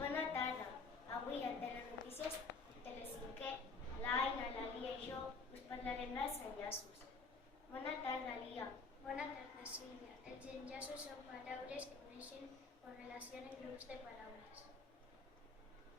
Bona tarda. Avui a Telenotícies Telecinquè, l'Aina, la Lia i jo us parlarem dels enllaços. Bona tarda, Lia. Bona tarda, Sílvia. Els enllaços són paraules que uneixen o relacionen grups de paraules.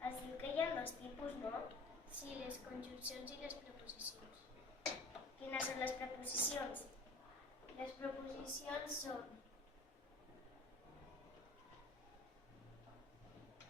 Es diu que hi ha dos tipus, no? Sí, les conjuncions i les preposicions. Quines són les preposicions? Les preposicions són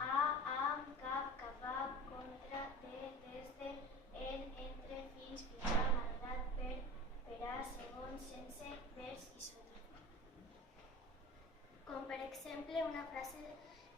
a, amb, cap, cap a, contra, de, des de, en, entre, fins, fins a, malgrat, per a, segons, sense, vers i sota. Com per exemple una frase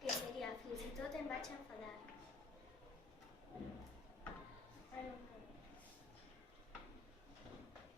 que seria fins i tot em vaig enfadar.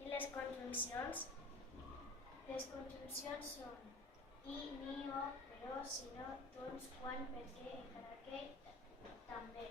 I les conjuncions? Les conjuncions són i, ni, o, però, si no, doncs, quan, perquè, encara que, també.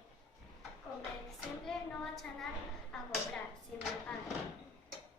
Com per exemple, no vaig anar a comprar, sinó ara.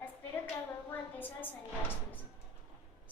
Espero que hagueu entès els enllaços.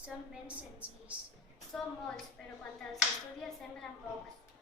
Són ben senzills. Són molts, però quan els estudies semblen pocs.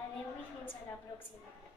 Adeu i fins a la pròxima.